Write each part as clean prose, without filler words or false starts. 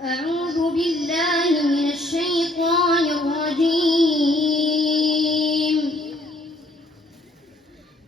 أعوذ بالله من الشيطان الرجيم.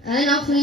الأخلاء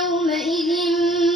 يومئذ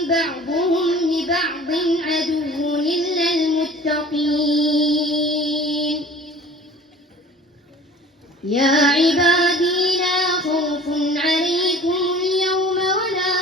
بعضهم لبعض عدو إلا المتقين. يا عبادي لا خوف عليكم اليوم ولا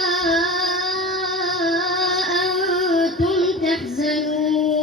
أنتم تحزنون.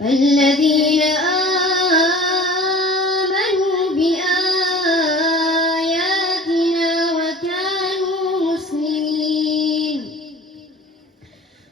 الذين آمنوا بآياتنا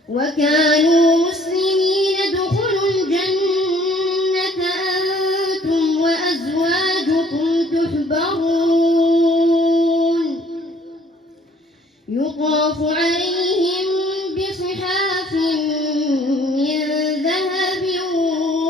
وكانوا مسلمين ادخلوا الجنة أنتم وأزواجكم تحبرون. يطاف عليهم بصحاف من ذهب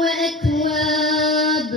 وأكواب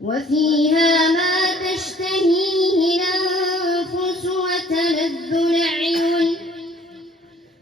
وفيها ما تشتهيه الأنفس وتلذ الأعين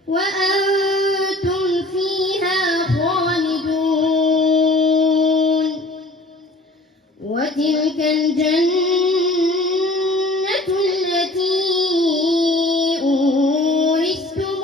وأنتم فيها خالدون. وتلك الجنة التي أورثتموها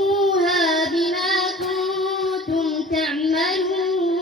بما كنتم تعملون.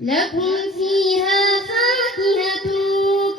لكم فيها فاكهة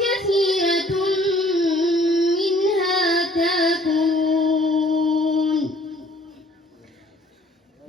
كثيرة منها تأكلون.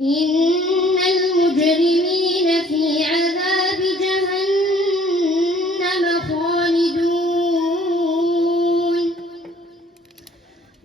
إن المجرمين في عذاب جهنم خالدون.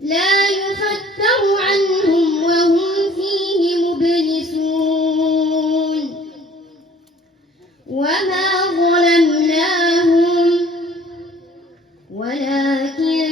لا يفتر عنهم وهم فيه مبلسون. وما ظلمناهم ولكن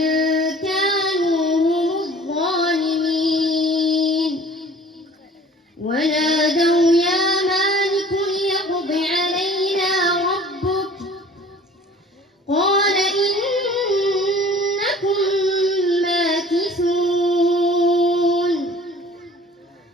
كانوا هم الظالمين. ونادوا يا مالك ليقض علينا ربك قال إنكم ماكثون.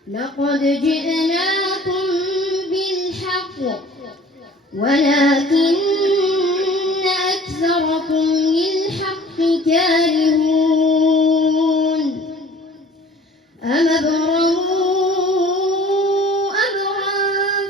لقد جئناكم بالحق ولكن أكثركم للحق كارهون. أم أبرموا أمرا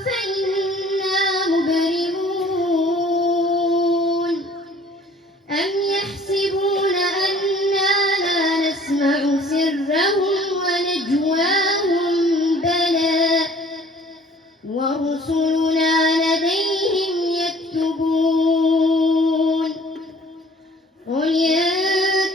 فإنا مبرمون. أم يحسبون أنا لا نسمع سرهم ونجواهم بلى ورسلنا لديهم يكتبون. قل إن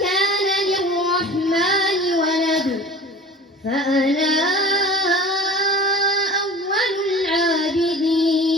كان للرحمن ولد فأنا أول العابدين.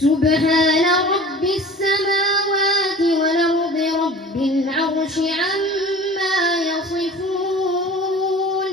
سبحان رب السماوات والأرض رب العرش عما يصفون.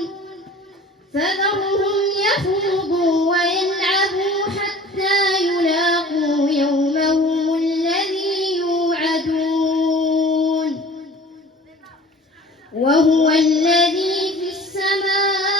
فذرهم يخوضوا ويلعبوا حتى يلاقوا يومهم الذي يوعدون. وهو الذي في السماء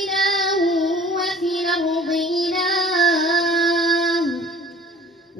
إله وفي الأرض إله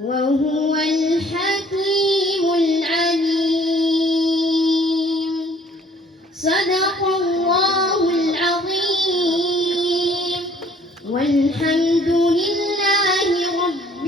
وهو الحكيم العليم. صدق الله العظيم والحمد لله رب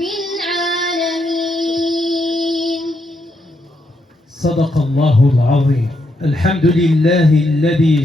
العالمين. صدق الله العظيم. الحمد لله الذي